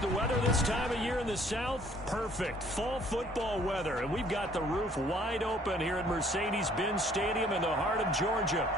The weather this time of year in the South, perfect. Fall football weather. And we've got the roof wide open here at Mercedes-Benz Stadium in the heart of Georgia.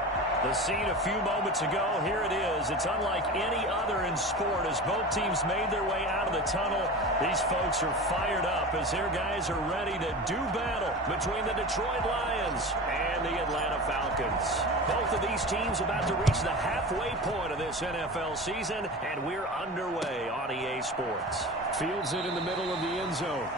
The scene a few moments ago, here it is. It's unlike any other in sport as both teams made their way out of the tunnel. These folks are fired up as their guys are ready to do battle between the Detroit Lions and the Atlanta Falcons. Both of these teams about to reach the halfway point of this NFL season, and we're underway on EA Sports. Fields it in the middle of the end zone.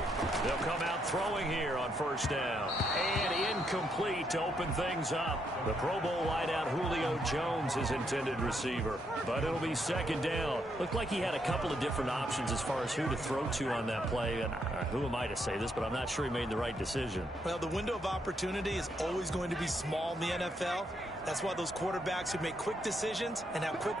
They'll come out throwing here on first down. And incomplete to open things up. The Pro Bowl wideout Julio Jones is intended receiver. But it'll be second down. Looked like he had a couple of different options as far as who to throw to on that play. And who am I to say this, but I'm not sure he made the right decision. Well, the window of opportunity is always going to be small in the NFL. That's why those quarterbacks who make quick decisions and have quick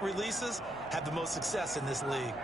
releases have the most success in this league.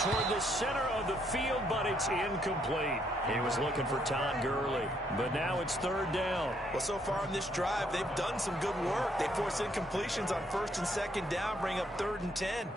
Toward the center of the field, but it's incomplete. He was looking for Todd Gurley, but now it's third down. Well, so far on this drive, they've done some good work. They force incompletions on first and second down, bring up 3rd and 10.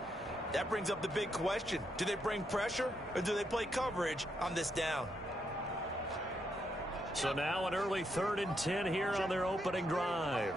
That brings up the big question. Do they bring pressure or do they play coverage on this down? So now an early 3rd and 10 here on their opening drive.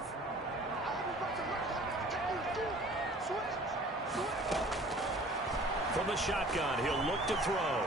From the shotgun, he'll look to throw.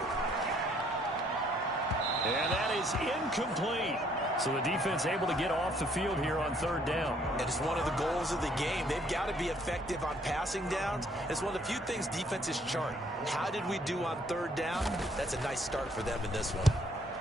And that is incomplete. So the defense able to get off the field here on 3rd down. And it's one of the goals of the game. They've got to be effective on passing downs. It's one of the few things defenses chart. How did we do on 3rd down? That's a nice start for them in this one.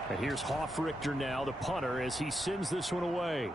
And here's Hofrichter now, the punter, as he sends this one away.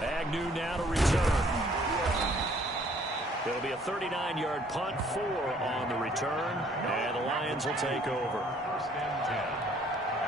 Agnew now to return. It'll be a 39-yard punt, 4 on the return, and the Lions will take over. First and 10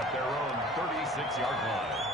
at their own 36-yard line.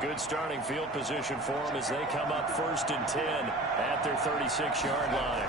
Good starting field position for them as they come up 1st and 10 at their 36-yard line.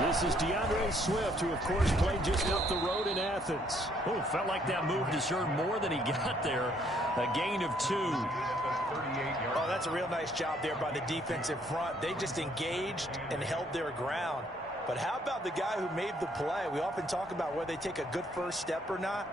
This is DeAndre Swift, who, of course, played just up the road in Athens. Oh, felt like that move deserved more than he got there. A gain of 2. Oh, that's a real nice job there by the defensive front. They just engaged and held their ground. But how about the guy who made the play? We often talk about whether they take a good first step or not.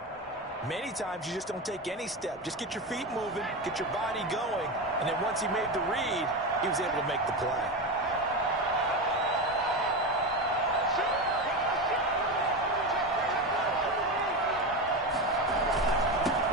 Many times you just don't take any step. Just get your feet moving, get your body going, and then once he made the read, he was able to make the play.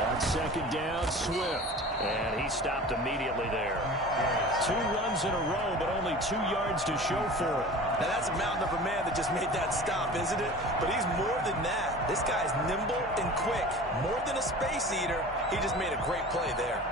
On second down, Swift. And he stopped immediately there. 2 runs in a row, but only 2 yards to show for it. Now, that's a mountain of a man that just made that stop, isn't it? But he's more than that. This guy's nimble and quick. More than a space eater, he just made a great play there.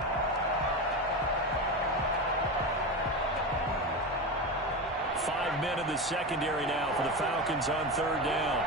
Five men in the secondary now for the Falcons on 3rd down.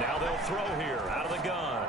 Now they'll throw here out of the gun.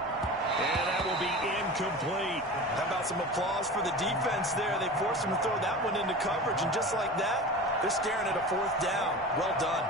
And that will be incomplete. How about some applause for the defense there? They forced him to throw that one into coverage, and just like that, they're staring at a 4th down. Well done.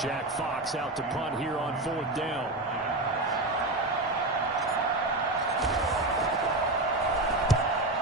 Jack Fox out to punt here on 4th down.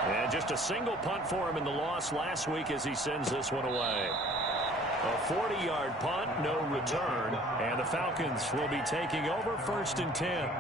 And just a single punt for him in the loss last week as he sends this one away. A 40-yard punt, no return, and the Falcons will be taking over 1st and 10.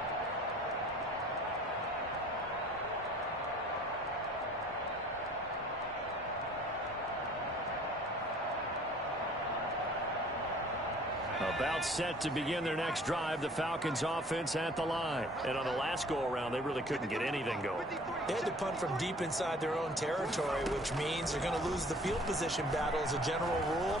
About set to begin their next drive. The Falcons offense at the line. And on the last go-around, they really couldn't get anything going. They had to punt from deep inside their own territory, which means they're going to lose the field position battle as a general rule.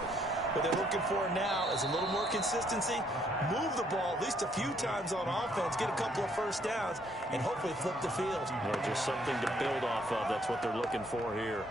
What they're looking for now is a little more consistency, move the ball at least a few times on offense, get a couple of first downs, and hopefully flip the field. Yeah, just something to build off of. That's what they're looking for here.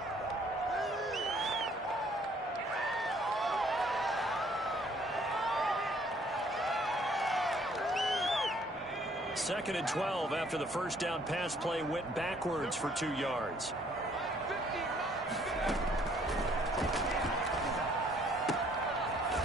2nd and 12 after the first down pass play went backwards for 2 yards.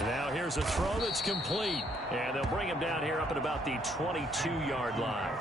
Now here's a throw that's complete. And they'll bring him down here up at about the 22-yard line.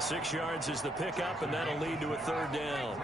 6 yards is the pickup, and that'll lead to a 3rd down.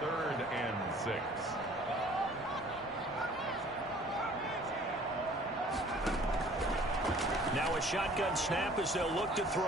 3rd and 6. Now a shotgun snap as they'll look to throw.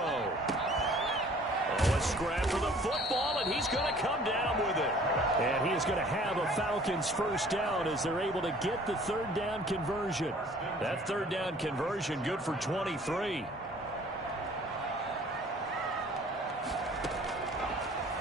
Oh, a scrap for the football, and he's going to come down with it. And he is going to have a Falcons first down as they're able to get the 3rd down conversion. That 3rd down conversion good for 23.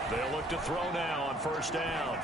They'll look to throw now on 1st down.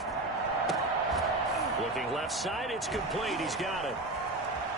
Looking left side, it's complete. He's got it.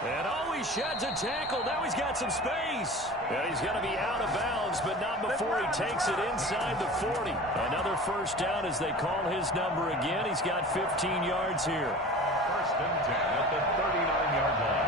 And oh, he sheds a tackle. Now he's got some space. And he's going to be out of bounds, but not before he takes it inside the 40. Another first down as they call his number again. He's got 15 yards here. 1st and 10 at the 39-yard line.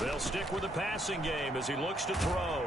They'll stick with the passing game as he looks to throw.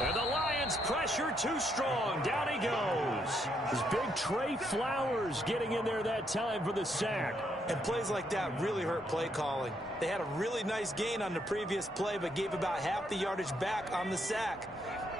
And the Lions pressure too strong. Down he goes. His big Trey Flowers getting in there that time for the sack. And plays like that really hurt play calling. They had a really nice gain on the previous play, but gave about half the yardage back on the sack.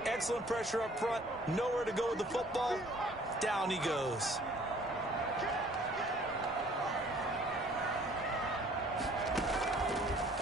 Excellent pressure up front. Nowhere to go with the football. Down he goes.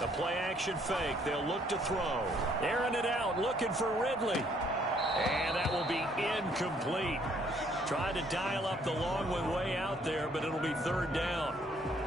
A play-action fake. They'll look to throw. Airing it out, looking for Ridley. And that will be incomplete. Tried to dial up the long one way out there, but it'll be 3rd down.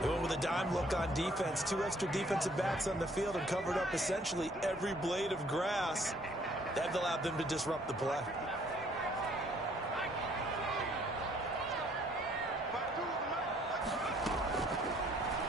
They went with a dime look on defense. 2 extra defensive backs on the field and covered up essentially every blade of grass. That allowed them to disrupt the play.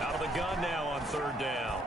Out of the gun now on 3rd down.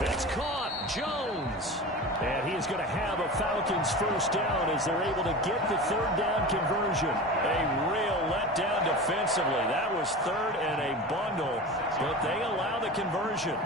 It's caught. Jones. And he is going to have a Falcons first down as they're able to get the 3rd down conversion. A real letdown defensively. That was 3rd and a bundle, but they allow the conversion.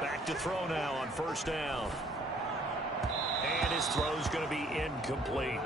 Back to throw now on 1st down. And his throw's going to be incomplete.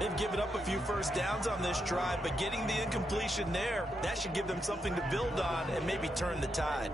They've given up a few first downs on this drive, but getting the incompletion there, that should give them something to build on and maybe turn the tide.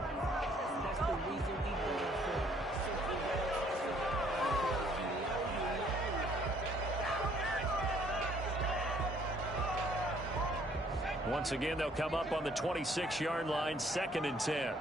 Once again, they'll come up on the 26-yard line, 2nd and 10.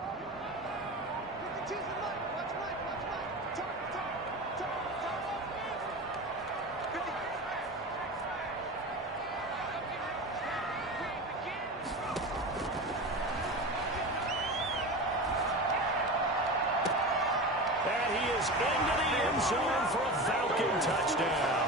Into the end zone for a Falcon touchdown.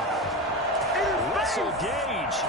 Russell Gage,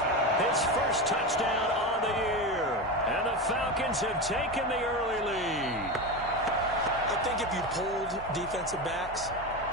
his first touchdown on the year. And the Falcons have taken the early lead. think if you pulled defensive backs,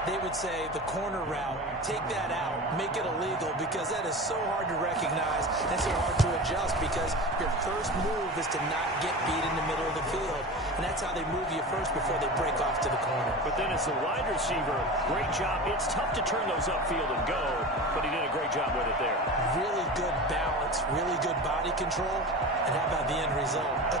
they would say the corner route, take that out, make it illegal, because that is so hard to recognize and so hard to adjust, because your first move is to not get beat in the middle of the field. And that's how they move you first before they break off to the corner. But then as the wide receiver, great job. It's tough to turn those upfield and go, but he did a great job with it there. Really good balance, really good body control. And how about the end result? A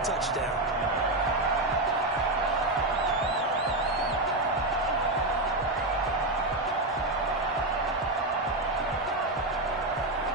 touchdown.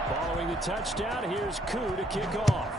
Following the touchdown, here's Koo to kick off.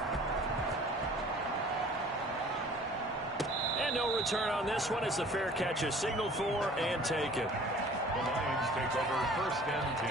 And no return on this one as the fair catch is signaled for and taken. The Lions take over 1st and 10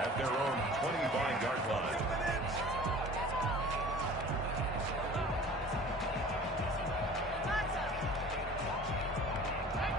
at their own 25-yard line.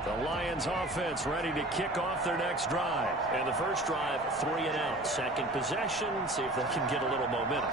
The Lions offense ready to kick off their next drive. And the first drive, 3 and out. Second possession, see if they can get a little momentum.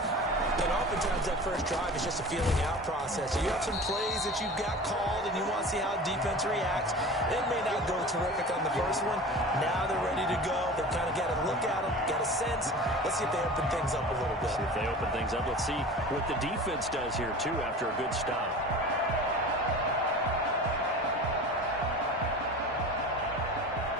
And oftentimes that first drive is just a feeling out process. So you have some plays that you've got called and you want to see how defense reacts. It may not go terrific on the first one. Now they're ready to go. They've kind of got to look at them, got a sense. Let's see if they open things up a little bit. See if they open things up. Let's see what the defense does here, too, after a good stop.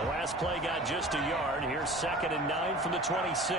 The last play got just a yard. Here's 2nd and 9 from the 26.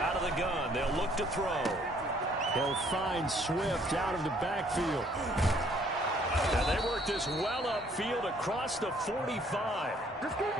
Out of the gun, they'll look to throw. They'll find Swift out of the backfield. And they work this well upfield across the 45.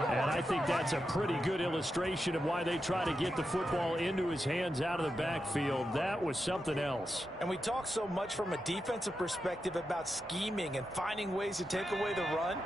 And I think that's a pretty good illustration of why they try to get the football into his hands out of the backfield. That was something else. And we talk so much from a defensive perspective about scheming and finding ways to take away the run.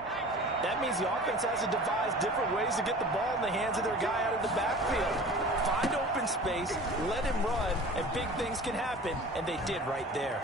That means the offense has to devise different ways to get the ball in the hands of their guy out of the backfield. Find open space, let him run, and big things can happen. And they did right there.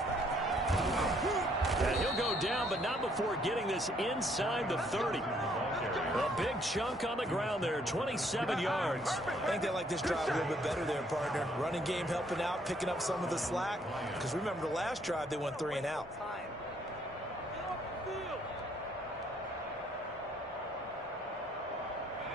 And he'll go down, but not before getting this inside the 30. A big chunk on the ground there, 27 yards. I think they like this drive a little bit better there, partner. Running game helping out, picking up some of the slack. Because remember the last drive, they went 3 and out.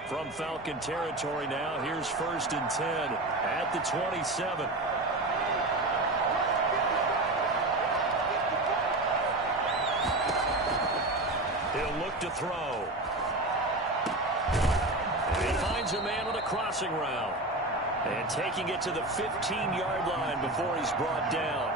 From Falcon territory now, here's 1st and 10 at the 27. He'll look to throw. And he finds a man on a crossing route. And taking it to the 15-yard line before he's brought down.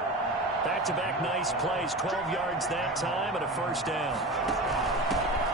Back-to-back nice plays, 12 yards that time and a 1st down.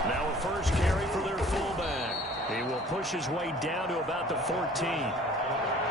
Now a first carry for their fullback. He will push his way down to about the 14.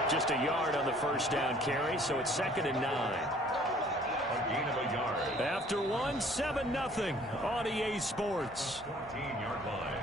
Just a yard on the 1st down carry, so it's 2nd and 9. A gain of a yard. After one, 7-0 on EA Sports. 14-yard line.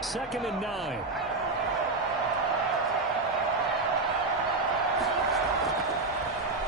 Second and 9.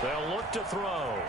They'll look to throw.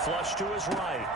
Flush to his right.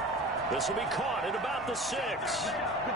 This will be caught at about the 6.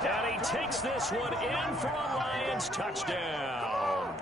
And he takes this one in for a Lions touchdown.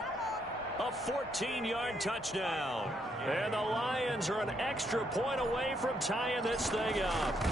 A 14-yard touchdown. And the Lions are an extra point away from tying this thing up.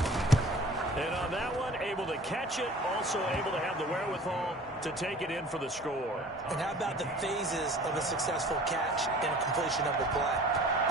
And on that one, able to catch it, also able to have the wherewithal to take it in for the score. And how about the phases of a successful catch and a completion of the play?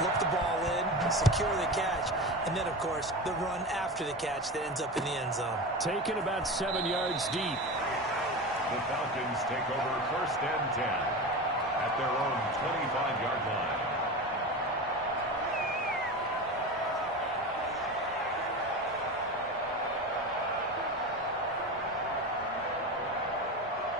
Look the ball in, secure the catch, and then, of course, the run after the catch that ends up in the end zone. Taken about 7 yards deep. The Falcons take over 1st and 10 at their own 25-yard line.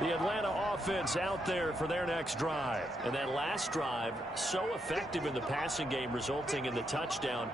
The Atlanta offense out there for their next drive. And that last drive, so effective in the passing game, resulting in the touchdown.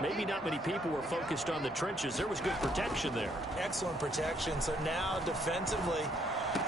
Maybe not many people were focused on the trenches. There was good protection there. Excellent protection. So now defensively,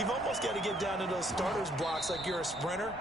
you've almost got to get down to those starters blocks like you're a sprinter.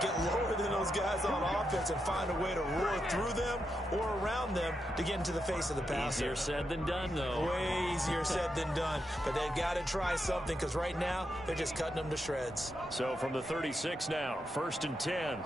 get lower than those guys on offense and find a way to roar through them or around them to get into the face of the passer. Easier said than done, though. Way easier said than done. But they've got to try something because right now they're just cutting them to shreds. So from the 36 now, 1st and 10.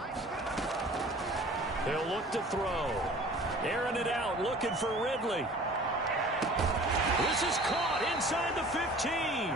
They'll look to throw. Airing it out, looking for Ridley. This is caught inside the 15.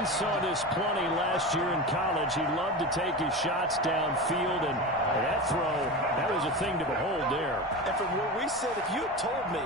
We saw this plenty last year in college. He loved to take his shots downfield, and that throw, that was a thing to behold there. And from where we sit, if you had told me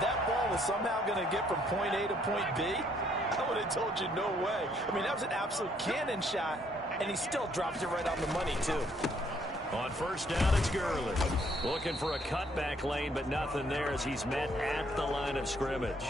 that ball was somehow going to get from point A to point B, I would have told you no way. I mean, that was an absolute cannon shot, and he still dropped it right on the money, too. On 1st down, it's Gurley. Looking for a cutback lane, but nothing there as he's met at the line of scrimmage.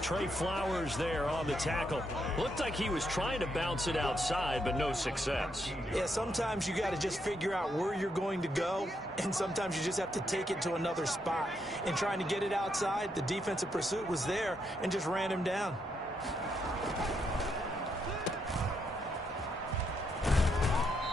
Trey Flowers there on the tackle. Looked like he was trying to bounce it outside, but no success. Yeah, sometimes you got to just figure out where you're going to go, and sometimes you just have to take it to another spot. And trying to get it outside, the defensive pursuit was there and just ran him down.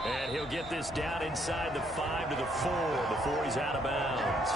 And he'll get this down inside the 5 to the 4 before he's out of bounds.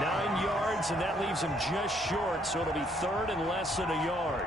9 yards, and that leaves him just short, so it'll be 3rd and less than a yard.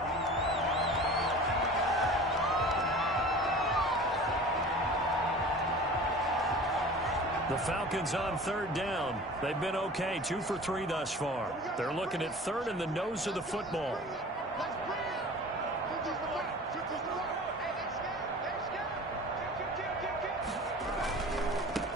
The Falcons on 3rd down. They've been okay, 2 for 3 thus far. They're looking at 3rd and the nose of the football.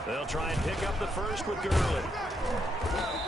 They'll try and pick up the first with Gurley.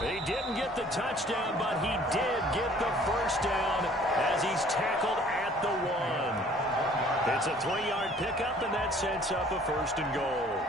He didn't get the touchdown, but he did get the first down as he's tackled at the 1. It's a 3-yard pickup, and that sets up a 1st and goal.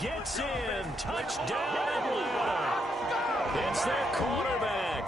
Gets in. Touchdown, Atlanta. It's their quarterback.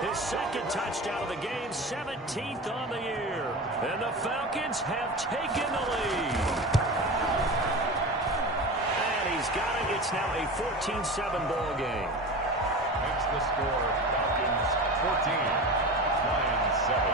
His 2nd touchdown of the game, 17th on the year. And the Falcons have taken the lead. And he's got it. It's now a 14-7 ball game. Makes the score Falcons 14, Lions 7.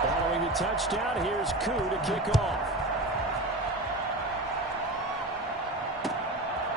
Following the touchdown, here's Koo to kick off.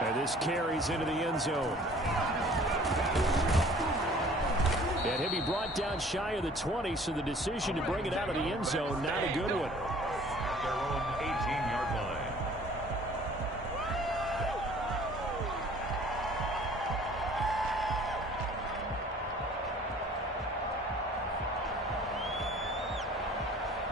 And this carries into the end zone. And he'll be brought down shy of the 20, so the decision to bring it out of the end zone, not a good one. Their own 18-yard line.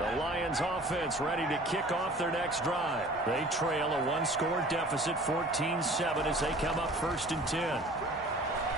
The Lions offense ready to kick off their next drive. They trail a 1-score deficit, 14-7, as they come up 1st and 10.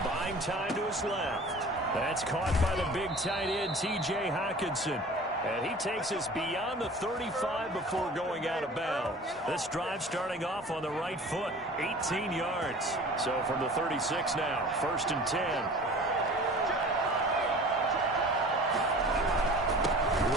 Buying time to his left. That's caught by the big tight end, T.J. Hockenson. And he takes us beyond the 35 before going out of bounds. This drive starting off on the right foot, 18 yards. So from the 36 now, 1st and 10.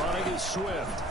Running is Swift.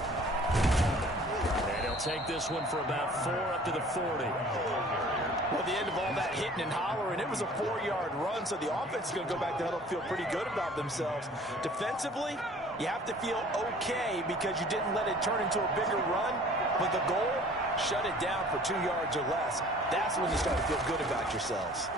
And he'll take this one for about 4 up to the 40. Well, at the end of all that hitting and hollering, it was a 4-yard run, so the offense is going to go back to huddle and feel pretty good about themselves. Defensively, you have to feel okay because you didn't let it turn into a bigger run, but the goal, shut it down for 2 yards or less. That's when you start to feel good about yourselves.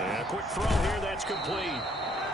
And a quick throw here, that's complete.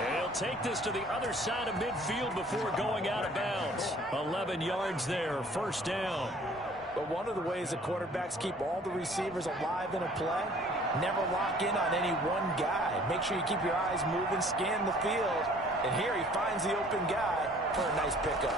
And he'll take this to the other side of midfield before going out of bounds. 11 yards there, 1st down. But one of the ways that quarterbacks keep all the receivers alive in a play, never lock in on any one guy. Make sure you keep your eyes moving, scan the field. And here he finds the open guy for a nice pickup.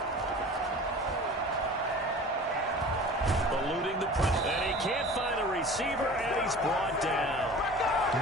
Eluding the press. And he can't find a receiver, and he's brought down.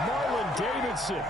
Marlon Davidson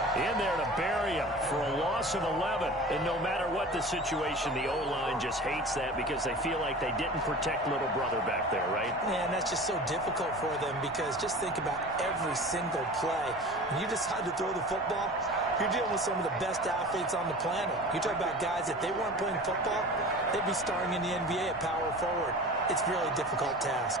In there to bury him for a loss of 11. And no matter what the situation, the O-line just hates that because they feel like they didn't protect little brother back there, right? Man, that's just so difficult for them because just think about every single play. When you decide to throw the football, you're dealing with some of the best athletes on the planet. You talk about guys, if they weren't playing football, they'd be starring in the NBA at power forward. It's a really difficult task.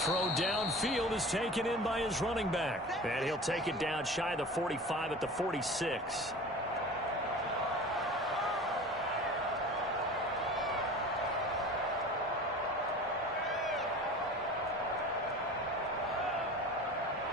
Throw downfield is taken in by his running back. And he'll take it down shy of the 45 at the 46.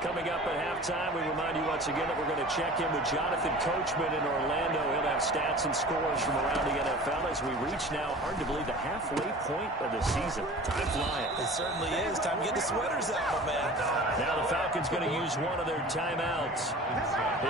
Coming up at halftime, we remind you once again that we're going to check in with Jonathan Coachman in Orlando. He'll have stats and scores from around the NFL as we reach now, hard to believe, the halfway point of the season. Time flying. It certainly is. Time to get the sweaters out, man. Now the Falcons going to use one of their timeouts.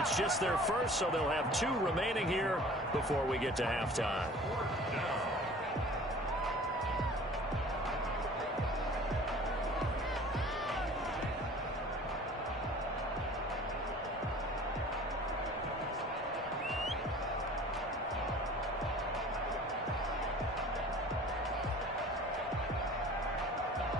It's just their first, so they'll have 2 remaining here before we get to halftime.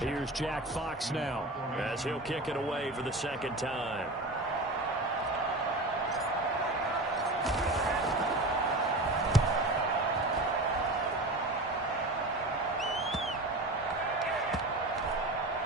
Here's Jack Fox now as he'll kick it away for the second time.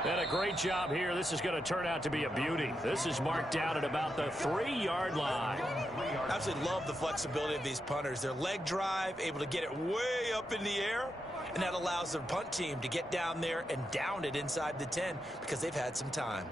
And a great job here. This is going to turn out to be a beauty. This is marked down at about the 3-yard line. I absolutely love the flexibility of these punters. Their leg drive, able to get it way up in the air. And that allows their punt team to get down there and down it inside the 10 because they've had some time.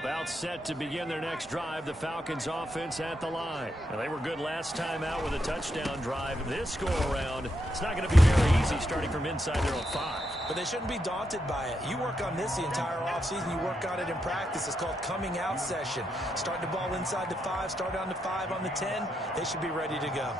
About set to begin their next drive, the Falcons offense at the line. And they were good last time out with a touchdown drive. This go-around, it's not going to be very easy starting from inside their own 5. But they shouldn't be daunted by it. You work on this the entire offseason. You work on it in practice. It's called coming out session. Start the ball inside the 5, start on the 5 on the 10. They should be ready to go.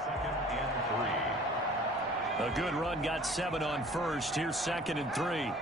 A good run got 7 on first. Here's 2nd and 3.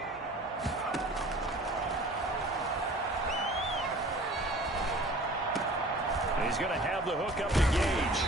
He's going to have the hook up to Gage.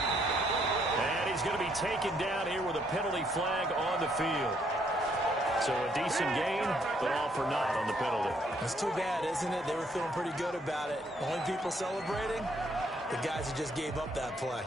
And he's going to be taken down here with a penalty flag on the field. So a decent gain, but all for naught on the penalty. It's too bad, isn't it? They were feeling pretty good about it. Only people celebrating, the guys who just gave up that play.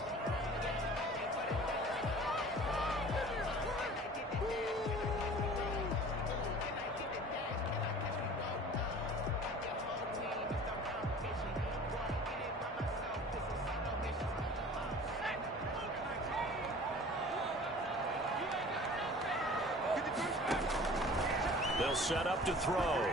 They'll set up to throw. And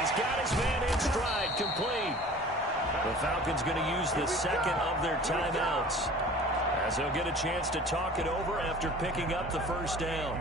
he's got his man in stride, complete. The Falcons going to use the second of their timeouts as they'll get a chance to talk it over after picking up the first down.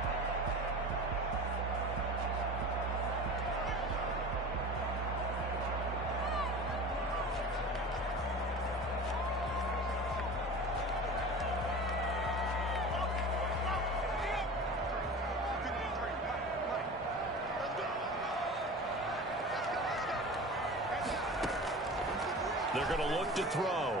They're going to look to throw.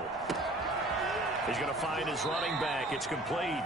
He's going to find his running back. It's complete.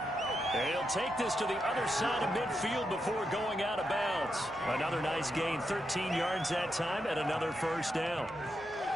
And he'll take this to the other side of midfield before going out of bounds. Another nice gain, 13 yards that time, and another first down.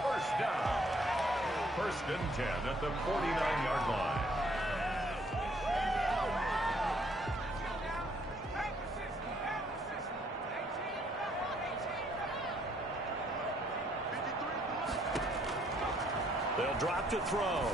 First down. 1st and 10 at the 49-yard line. They'll drop to throw.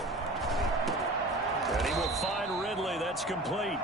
And he will find Ridley. That's complete.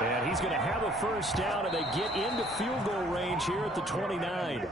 And he's going to have a first down, and they get into field goal range here at the 29.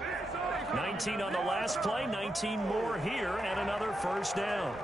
19 on the last play, 19 more here, and another first down.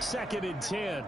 Second and 10.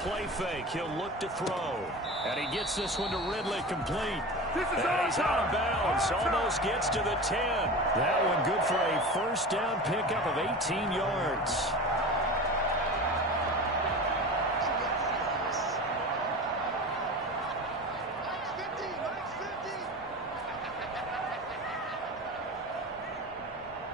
play fake. He'll look to throw. And he gets this one to Ridley complete. And he's out of bounds. Almost gets to the 10. That one good for a first down pickup of 18 yards.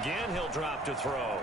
Again, he'll drop to throw.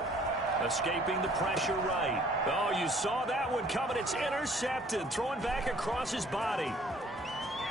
Escaping the pressure right. Oh, you saw that one coming. It's intercepted. Throwing back across his body.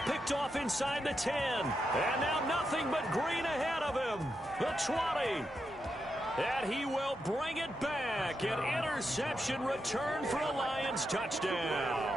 Picked off inside the 10. And now nothing but green ahead of him. The 20. And he will bring it back. An interception return for a Lions touchdown.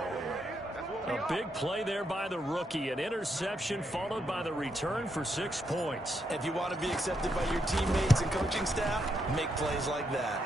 A big play there by the rookie. An interception followed by the return for 6 points. If you want to be accepted by your teammates and coaching staff, make plays like that.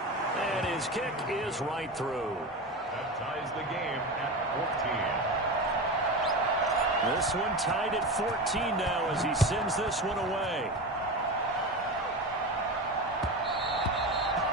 And his kick is right through. That ties the game at 14. This one tied at 14 now as he sends this one away.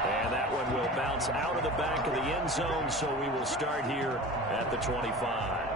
And that one will bounce out of the back of the end zone, so we will start here at the 25.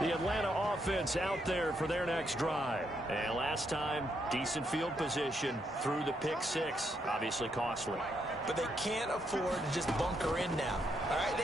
The Atlanta offense out there for their next drive. And last time, decent field position through the pick six. Obviously costly. But they can't afford to just bunker in now. All right,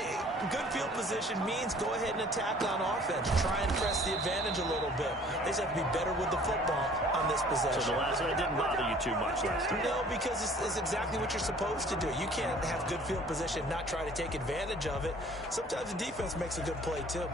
good field position means go ahead and attack on offense. Try and press the advantage a little bit. They just have to be better with the football on this possession. So the last one didn't bother you too much last time? No, because it's exactly what you're supposed to do. You can't have good field position, not try to take advantage of it. Sometimes the defense makes a good play, too.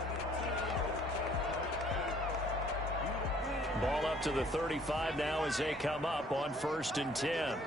Ball up to the 35 now as they come up on 1st and 10.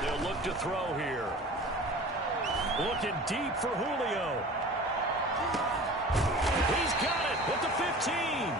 They'll look to throw here. Looking deep for Julio. He's got it at the 15.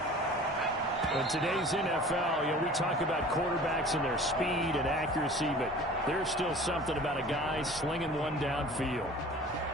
In today's NFL, we talk about quarterbacks and their speed and accuracy, but there's still something about a guy slinging one downfield.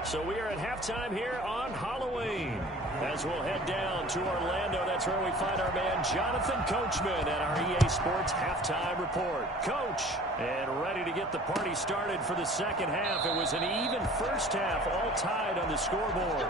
So we are at halftime here on Halloween. As we'll head down to Orlando, that's where we find our man Jonathan Coachman at our EA Sports Halftime Report. Coach, and ready to get the party started for the second half. It was an even first half, all tied on the scoreboard.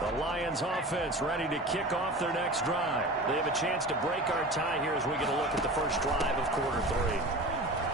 The Lions offense ready to kick off their next drive. They have a chance to break our tie here as we get a look at the first drive of quarter 3.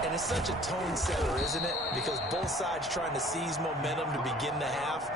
And it's such a tone setter, isn't it? Because both sides trying to seize momentum to begin the half.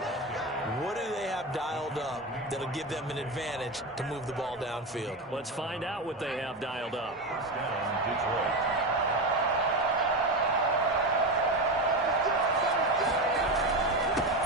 What do they have dialed up that'll give them an advantage to move the ball downfield? Let's find out what they have dialed up. First down, Detroit.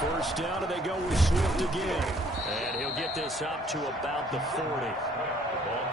First down, and they go with Swift again. And he'll get this up to about the 40.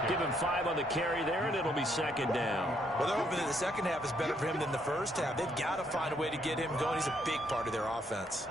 Give him 5 on the carry there, and it'll be second down. Well, they're hoping that the second half is better for him than the first half. They've got to find a way to get him going. He's a big part of their offense.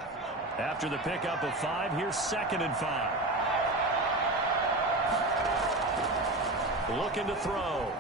After the pickup of 5, here's 2nd and 5. Looking to throw.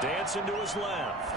Dancing to his left.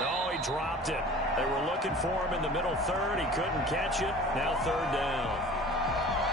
Oh, he dropped it. They were looking for him in the middle third. He couldn't catch it. Now 3rd down.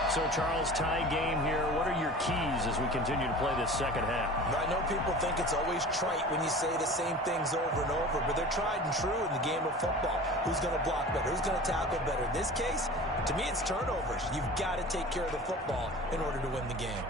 So, Charles, tie game here. What are your keys as we continue to play this second half? I know people think it's always trite when you say the same things over and over, but they're tried and true in the game of football. Who's going to block better? Who's going to tackle better? In this case, to me, it's turnovers. You've got to take care of the football in order to win the game.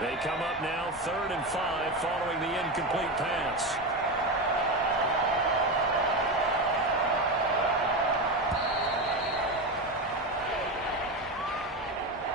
They come up now 3rd and 5 following the incomplete pass.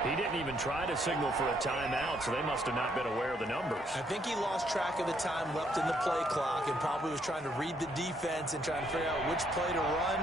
He didn't even try to signal for a timeout, so they must have not been aware of the numbers. I think he lost track of the time left in the play clock and probably was trying to read the defense and trying to figure out which play to run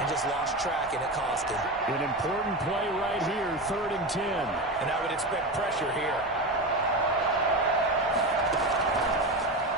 and just lost track, and it cost him. An important play right here, 3rd and 10. And I would expect pressure here.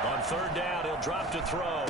On 3rd down, he'll drop to throw.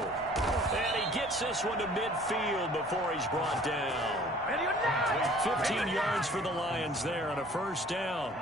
And he gets this one to midfield before he's brought down. 15 yards for the Lions there on a 1st down.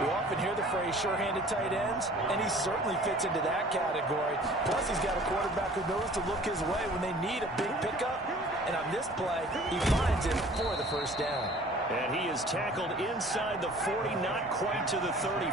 We often hear the phrase sure-handed tight ends, and he certainly fits into that category. Plus, he's got a quarterback who knows to look his way when they need a big pickup. And on this play, he finds it for the 1st down. And he is tackled inside the 40, not quite to the 35.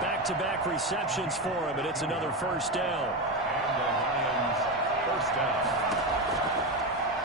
Back-to-back receptions for him, and it's another 1st down. And the Lions, 1st down.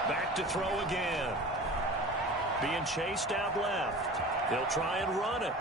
Back to throw again. Being chased out left. They'll try and run it.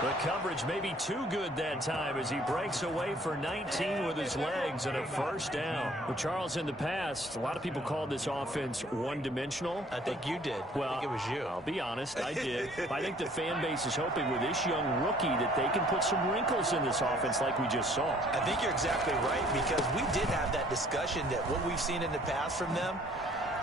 The coverage may be too good that time as he breaks away for 19 with his legs and a 1st down. Well, Charles, in the past, a lot of people called this offense one-dimensional. I think you did. Well, I think it was you. I'll be honest, I did. I think the fan base is hoping with this young rookie that they can put some wrinkles in this offense like we just saw. I think you're exactly right, because we did have that discussion that what we've seen in the past from them,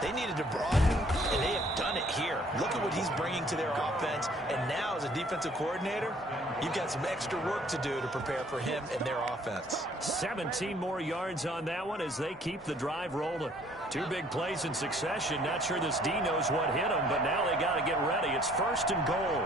they needed to broaden, and they have done it here. Look at what he's bringing to their offense, and now as a defensive coordinator, you've got some extra work to do to prepare for him and their offense. 17 more yards on that one as they keep the drive rolling. 2 big plays in succession. Not sure this D knows what hit him, but now they got to get ready. It's 1st and goal.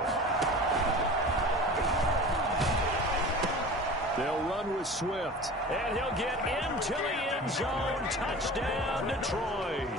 They'll run with Swift, and he'll get into the end zone. Touchdown, Detroit.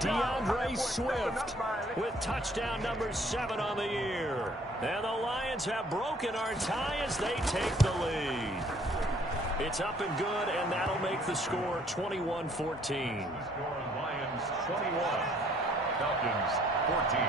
DeAndre Swift with touchdown number 7 on the year. And the Lions have broken our tie as they take the lead. It's up and good, and that'll make the score 21-14. Lions 21, Falcons 14.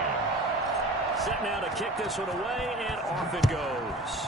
Set now to kick this one away, and off it goes.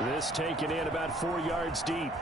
This taken in about 4 yards deep.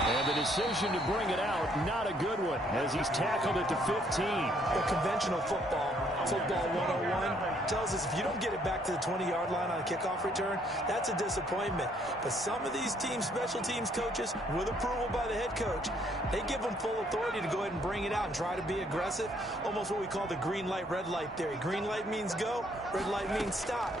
And the decision to bring it out, not a good one, as he's tackled it to 15. Well, conventional football 101, tells us if you don't get it back to the 20-yard line on a kickoff return, that's a disappointment. But some of these teams, special teams coaches, with approval by the head coach, they give them full authority to go ahead and bring it out and try to be aggressive, almost what we call the green light, red light theory. Green light means go, red light means stop.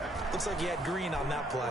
Looks like he had green on that play.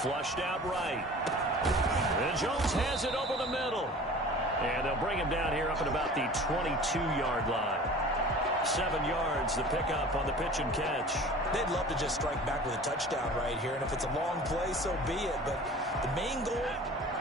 Flushed out right. And Jones has it over the middle. And they'll bring him down here up at about the 22-yard line. 7 yards, the pickup on the pitch and catch. They'd love to just strike back with a touchdown right here, and if it's a long play, so be it. But the main goal,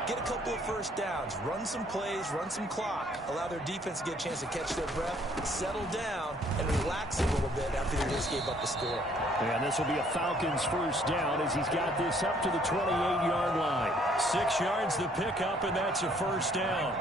get a couple of first downs, run some plays, run some clock, allow their defense to get a chance to catch their breath, settle down, and relax a little bit after they just gave up the score. And this will be a Falcons first down as he's got this up to the 28-yard line. 6 yards the pickup, and that's a first down.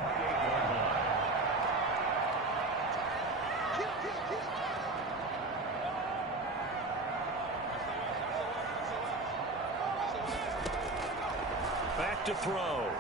Back to throw.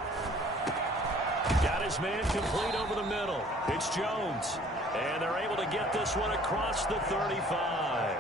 Got his man complete over the middle. It's Jones. And they're able to get this one across the 35.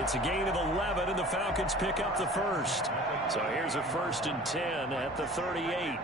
It's a gain of 11, and the Falcons pick up the first. So here's a 1st and 10 at the 38.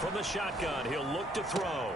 From the shotgun, he'll look to throw.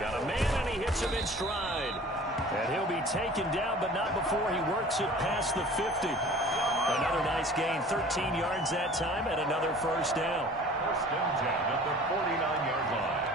Got a man, and he hits him in stride. And he'll be taken down, but not before he works it past the 50. Another nice gain, 13 yards that time, and another first down. 1st and 10 at the 49-yard line.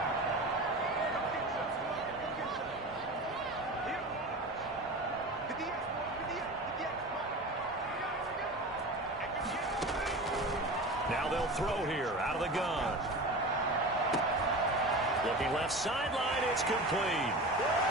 Now they'll throw here out of the gun. Looking left sideline, it's complete.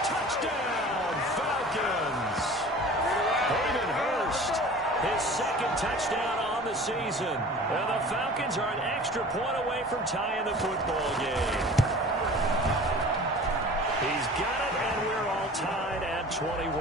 Touchdown, Falcons! Hayden Hurst His second touchdown on the season. And the Falcons are an extra point away from tying the football game. He's got it, and we're all tied at 21.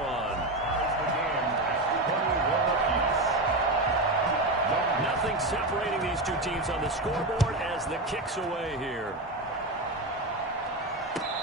Nothing separating these two teams on the scoreboard as the kick's away here.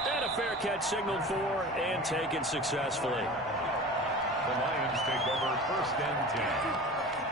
And a fair catch signaled for and taken successfully. The Lions take over first and 10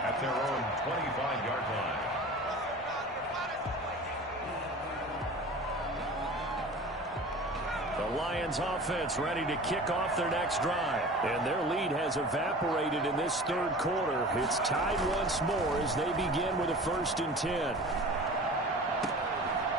at their own 25-yard line. The Lions offense ready to kick off their next drive. And their lead has evaporated in this third quarter. It's tied once more as they begin with a first and 10.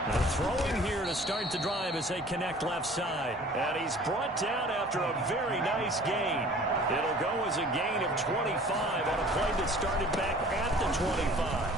Now throwing here to start the drive as they connect left side. And he's brought down after a very nice gain. It'll go as a gain of 25 on a play that started back at the 25.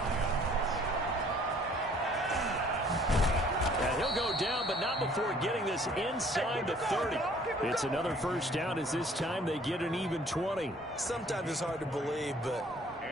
And he'll go down, but not before getting this inside the 30. It's another first down as this time they get an even 20. Sometimes it's hard to believe, but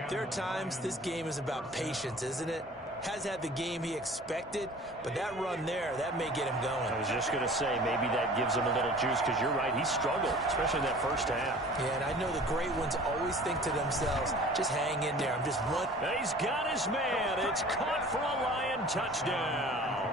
there are times this game is about patience, isn't it? Has had the game he expected, but that run there, that may get him going. I was just going to say, maybe that gives him a little juice, because you're right, he struggled, especially in that first half. Yeah, and I know the great ones always think to themselves, just hang in there, I'm just one. He's got his man. It's caught for a Lion touchdown.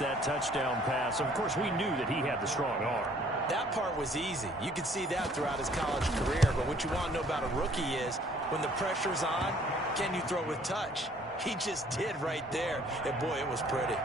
That touchdown pass, of course, we knew that he had the strong arm. That part was easy. You could see that throughout his college career, but what you want to know about a rookie is, when the pressure's on, can you throw with touch? He just did right there, and boy, it was pretty.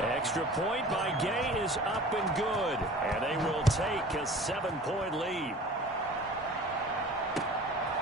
Extra point by Gay is up and good, and they will take a 7-point lead.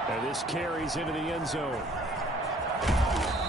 And this carries into the end zone.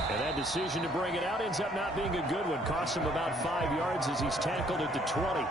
And that decision to bring it out ends up not being a good one. Costs him about 5 yards as he's tackled at the 20.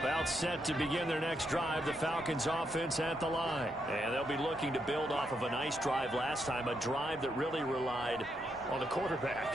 About set to begin their next drive, the Falcons offense at the line. And they'll be looking to build off of a nice drive last time, a drive that really relied on the quarterback.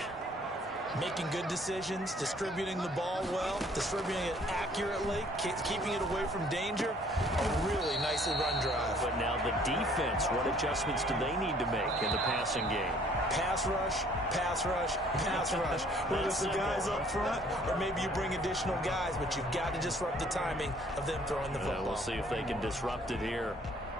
Making good decisions, distributing the ball well, distributing it accurately, keeping it away from danger. A really nicely run drive. But now the defense, what adjustments do they need to make in the passing game? Pass rush, pass rush, pass rush. Whether it's the guys up front or maybe you bring additional guys, but you've got to disrupt the timing of them throwing the football. We'll see if they can disrupt it here.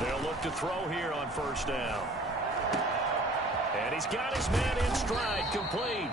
They'll look to throw here on first down. And he's got his man in stride, complete.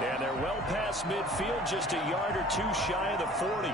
And they're well past midfield, just a yard or two shy of the 40.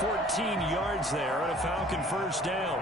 14 yards there on a Falcon first down.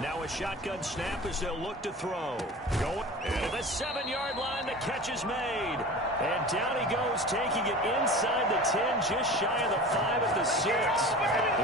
Now a shotgun snap as they'll look to throw. Going to the 7-yard line. The catch is made. And down he goes, taking it inside the 10, just shy of the 5 at the 6.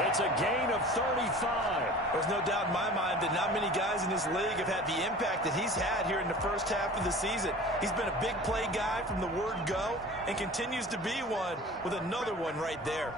It's a gain of 35. There's no doubt in my mind that not many guys in this league have had the impact that he's had here in the first half of the season. He's been a big play guy from the word go and continues to be one with another one right there.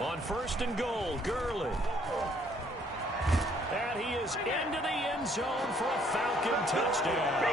On first and goal, Gurley. And he is into the end zone for a Falcon touchdown.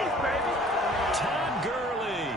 Todd Gurley,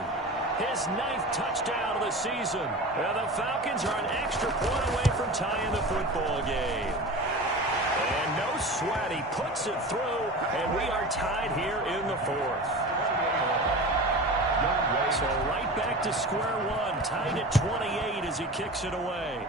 his 9th touchdown of the season. And the Falcons are an extra point away from tying the football game. And no sweat, he puts it through, and we are tied here in the 4th. So right back to square one, tied at 28 as he kicks it away.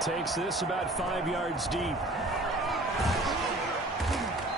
Takes this about 5 yards deep.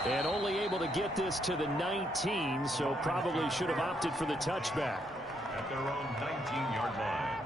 And only able to get this to the 19, so probably should have opted for the touchback. at their own 19-yard line.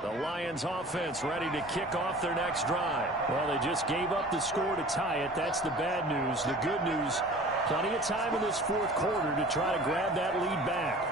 The Lions offense ready to kick off their next drive. Well, they just gave up the score to tie it. That's the bad news. The good news, plenty of time in this fourth quarter to try to grab that lead back.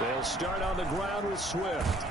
They'll start on the ground with Swift.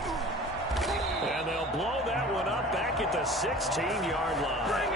And they'll blow that one up back at the 16-yard line.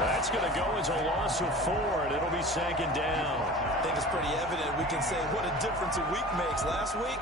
That's going to go as a loss of 4, and it'll be second down. I think it's pretty evident. We can say what a difference a week makes. Last week,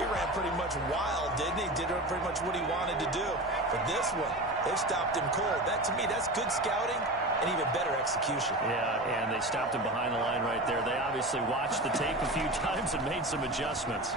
he ran pretty much wild, didn't he? Did pretty much what he wanted to do. But this one, they stopped him cold. That, to me, that's good scouting and even better execution. Yeah, and they stopped him behind the line right there. They obviously watched the tape a few times and made some adjustments.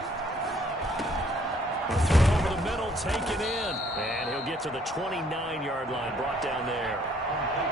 Throw over the middle, taken in. And he'll get to the 29-yard line, brought down there.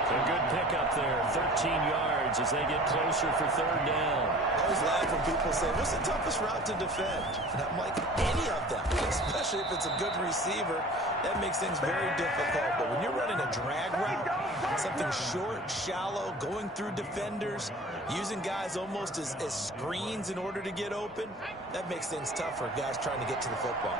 A good pickup there, 13 yards as they get closer for third down. I always laugh when people say, what's the toughest route to defend? And I'm like, any of them, especially if it's a good receiver. That makes things very difficult. But when you're running a drag route, something short, shallow, going through defenders, using guys almost as screens in order to get open, that makes things tough for guys trying to get to the football.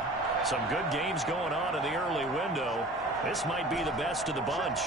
Some good games going on in the early window. This might be the best of the bunch.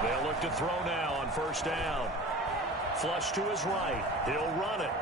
They'll look to throw now on first down. Flush to his right. He'll run it.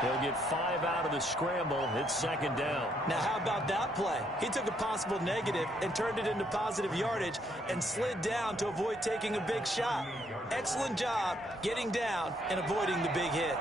He'll get 5 out of the scramble. It's second down. Now, how about that play? He took a possible negative and turned it into positive yardage and slid down to avoid taking a big shot. Excellent job getting down and avoiding the big hit.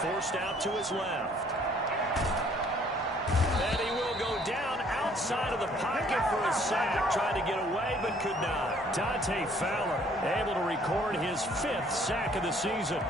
Forced out to his left. And he will go down outside of the pocket for a sack. Tried to get away, but could not. Dante Fowler able to record his 5th sack of the season.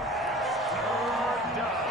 Third down.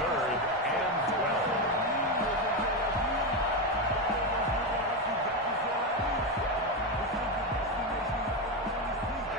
3rd and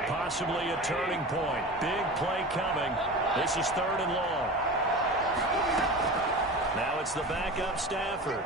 12. Possibly a turning point. Big play coming. This is 3rd and long. Now it's the backup Stafford.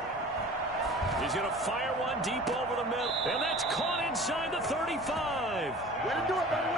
He's going to fire one deep over the middle. And that's caught inside the 35.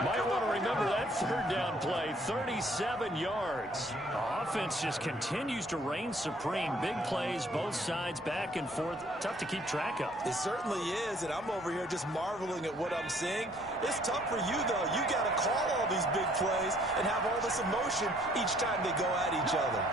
Might want to remember that 3rd down play. 37 yards. The offense just continues to reign supreme. Big plays, both sides, back and forth. Tough to keep track of. It certainly is, and I'm over here just marveling at what I'm seeing. It's tough for you, though. You got to call all these big plays and have all this emotion each time they go at each other.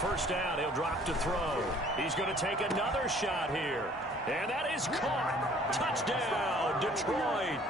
First down, he'll drop to throw. He's going to take another shot here. And that is caught. Touchdown, Detroit.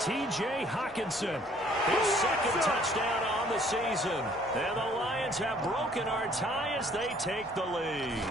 T.J. Hockenson, his 2nd touchdown on the season. And the Lions have broken our tie as they take the lead.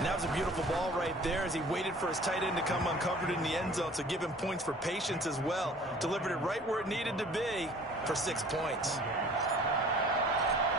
And that was a beautiful ball right there as he waited for his tight end to come uncovered in the end zone, so give him points for patience as well. Delivered it right where it needed to be for 6 points.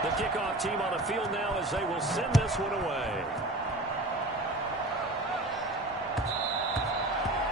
The kickoff team on the field now as they will send this one away.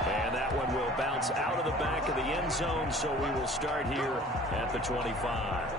And that one will bounce out of the back of the end zone, so we will start here at the 25.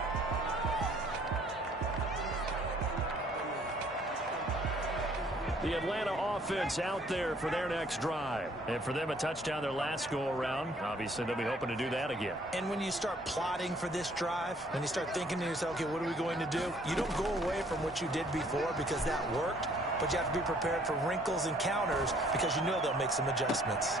The Atlanta offense out there for their next drive. And for them, a touchdown their last go-around. Obviously, they'll be hoping to do that again. And when you start plotting for this drive, when you start thinking to yourself, okay, what are we going to do? You don't go away from what you did before because that worked, but you have to be prepared for wrinkles and counters because you know they'll make some adjustments.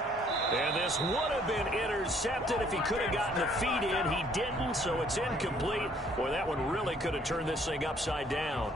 And this would have been intercepted if he could have gotten the feet in. He didn't, so it's incomplete. Boy, that one really could have turned this thing upside down.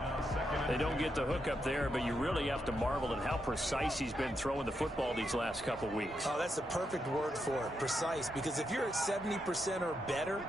They don't get the hook up there, but you really have to marvel at how precise he's been throwing the football these last couple weeks. Oh, that's the perfect word for it, precise. Because if you're at 70% or better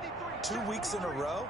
2 weeks in a row,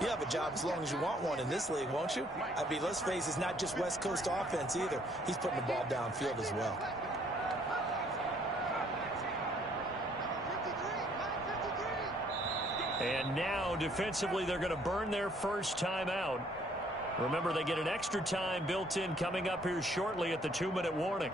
You have a job as long as you want one in this league, won't you? I mean, let's face it, it's not just West Coast offense either. He's putting the ball downfield as well. And now, defensively, they're going to burn their first time out. Remember, they get an extra time built in coming up here shortly at the 2-minute warning.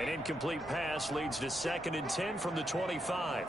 An incomplete pass leads to 2nd and 10 from the 25.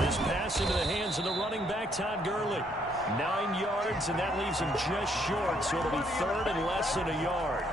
This pass into the hands of the running back, Todd Gurley. 9 yards, and that leaves him just short, so it'll be 3rd and less than a yard.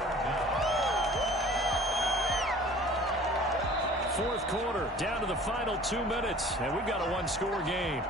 4th quarter, down to the final 2 minutes, and we've got a one-score game.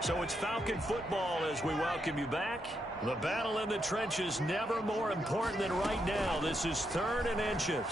So it's Falcon football as we welcome you back. The battle in the trenches never more important than right now. This is 3rd and inches.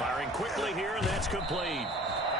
Firing quickly here, and that's complete.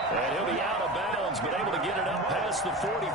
And he'll be out of bounds, but able to get it up past the 45.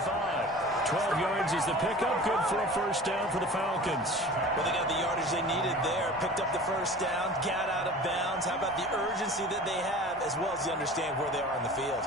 12 yards is the pickup. Good for a first down for the Falcons. Well, they got the yardage they needed there. Picked up the first down, got out of bounds. How about the urgency that they have, as well as you understand where they are on the field?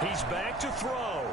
He's back to throw.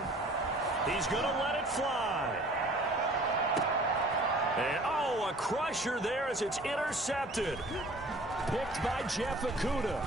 He's going to let it fly. And, oh, a crusher there as it's intercepted. Picked by Jeff Okudah.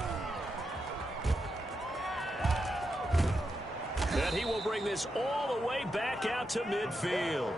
And he will bring this all the way back out to midfield.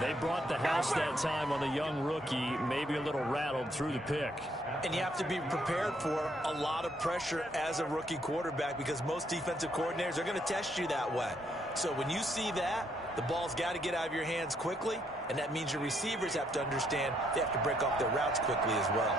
They brought the house that time on the young rookie, maybe a little rattled through the pick. And you have to be prepared for a lot of pressure as a rookie quarterback because most defensive coordinators are going to test you that way. So when you see that, the ball's got to get out of your hands quickly, and that means your receivers have to understand they have to break off their routes quickly as well.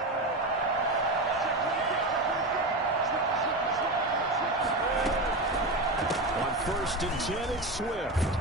On 1st and 10, it's Swift.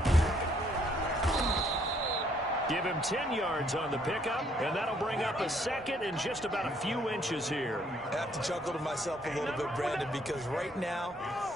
Give him 10 yards on the pickup, and that'll bring up a 2nd and just about a few inches here. I have to chuckle to myself a little bit, Brandon, because right now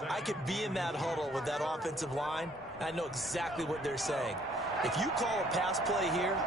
I could be in that huddle with that offensive line, and I know exactly what they're saying. If you call a pass play here,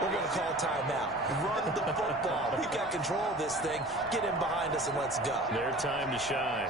we're going to call a timeout. Run the football. We've got control of this thing. Get in behind us and let's go. Their time to shine.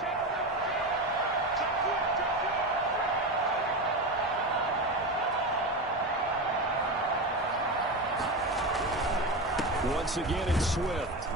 Once again, it's Swift.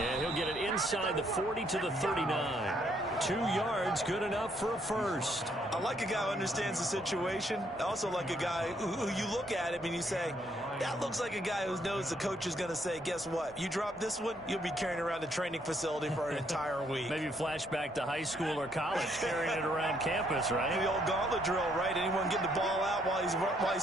And he'll get it inside the 40 to the 39. 2 yards, good enough for a first. I like a guy who understands the situation. I also like a guy who you look at him and you say, that looks like a guy who knows the coach is going to say, guess what? You drop this one, you'll be carrying around the training facility for an entire week. Maybe flashback to high school or college, carrying it around campus, right? The old gauntlet drill, right? Anyone getting the ball out while he's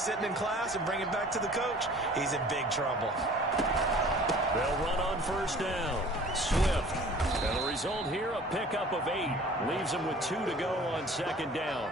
sitting in class and bring it back to the coach, he's in big trouble. They'll run on first down. Swift. And the result here, a pickup of 8. Leaves them with 2 to go on 2nd down.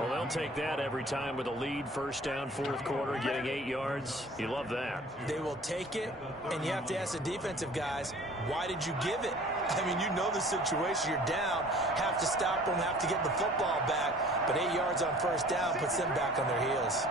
Well, they'll take that every time with a lead. First down, 4th quarter, getting 8 yards. You love that. They will take it, and you have to ask the defensive guys, why did you give it? I mean, you know the situation. You're down, have to stop them, have to get the football back. But 8 yards on first down puts them back on their heels.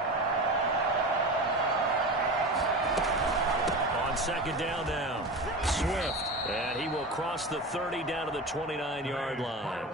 On 2nd down now, Swift. And he will cross the 30 down to the 29-yard line.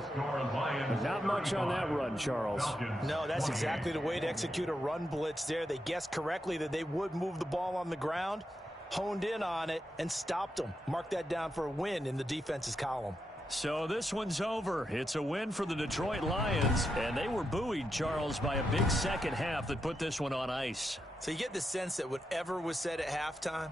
Not much on that run, Charles. No, that's exactly the way to execute a run blitz there. They guessed correctly that they would move the ball on the ground, honed in on it, and stopped them. Mark that down for a win in the defense's column. So this one's over. It's a win for the Detroit Lions, and they were buoyed, Charles, by a big second half that put this one on ice. So you get the sense that whatever was said at halftime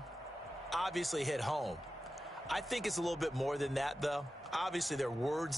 obviously hit home. I think it's a little bit more than that, though. Obviously, there are words